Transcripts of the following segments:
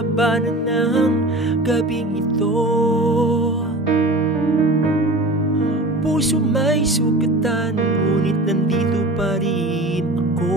labanan ng gabing ito. Puso may sugatan, ngunit nandito pa rin ako.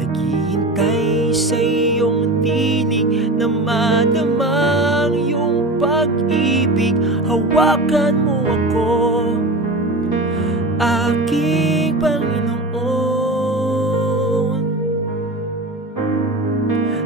Naghihintay sa iyong tinig na madamang iyong pag-ibig. Hawakan mo ako, aking Panginoon.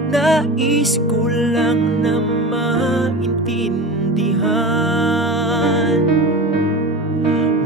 Nais ko lang na maintindihan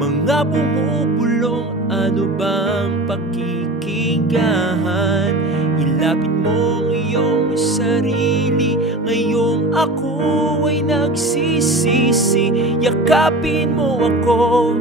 mga bumubulong, ano bang pakikinggan. Ilapit mo ang iyong sarili, ngayong ako ay nagsisisi. Yakapin mo ako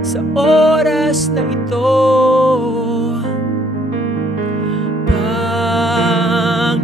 sa oras na ito. Panginoon,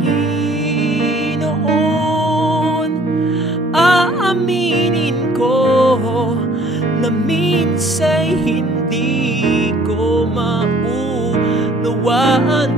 aaminin ko na minsa'y hindi ko maunawaan.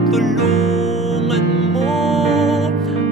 Tulungan mo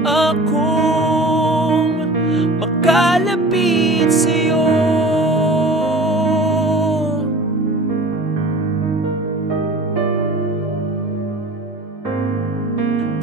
akong makalapit sa'yo.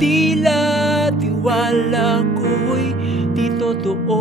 Tila tiwala ko'y di totoo,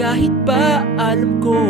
kahit pa alam ko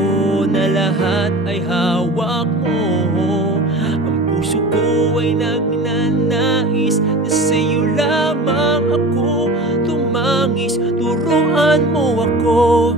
na lahat ay hawak mo. Ang puso ko ay nagnanais na sa'yo lamang ako tumangis. Turuan mo ako,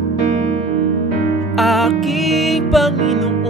aking Panginoon.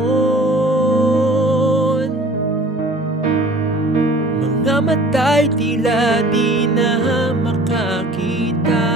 Mga mata'y tila di na makakita,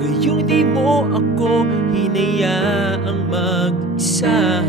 gayong di mo ako hinayaang mag-isa.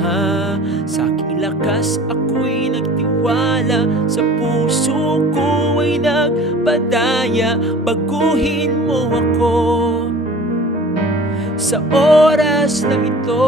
Sa aking lakas ako'y nagtiwala, sa puso ko ay nagpadaya. Baguhin mo ako sa oras na ito.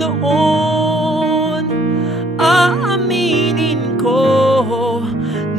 Panginoon, aaminin ko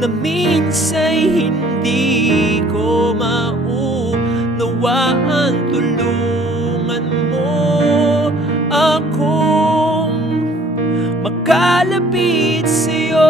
na minsa'y hindi ko maunawaan. Tulungan mo akong makalapit sa'yo.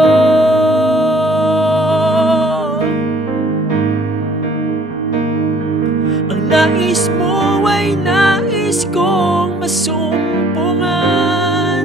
Ang nais mo ay nais kong masumpungan,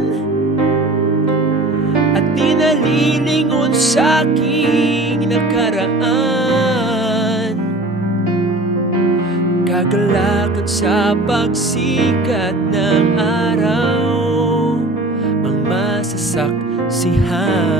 at di nalilingon sa'king nakaraan. Kagalakan sa pagsikat ng araw, ang masasaksihan.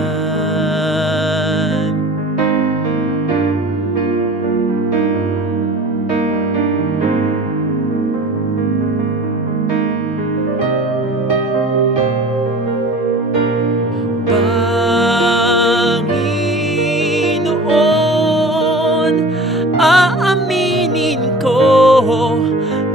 Aaminin ko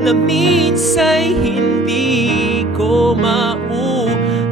na minsa'y hindi ko maunawaan.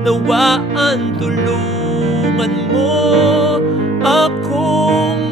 Tulungan mo akong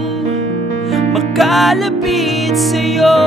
makalapit sa'yo.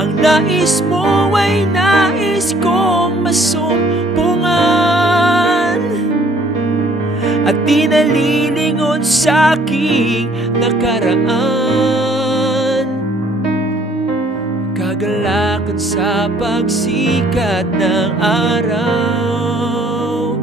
Ang nais mo ay nais kong masumpungan, at di nalilingon sa'king nakaraan. Kagalakan sa pagsikat ng araw,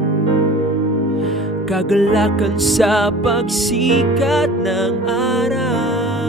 kagalakan sa pagsikat ng araw,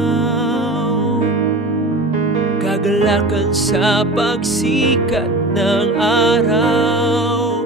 kagalakan sa pagsikat ng araw,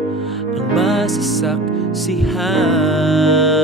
ang masasaksihan.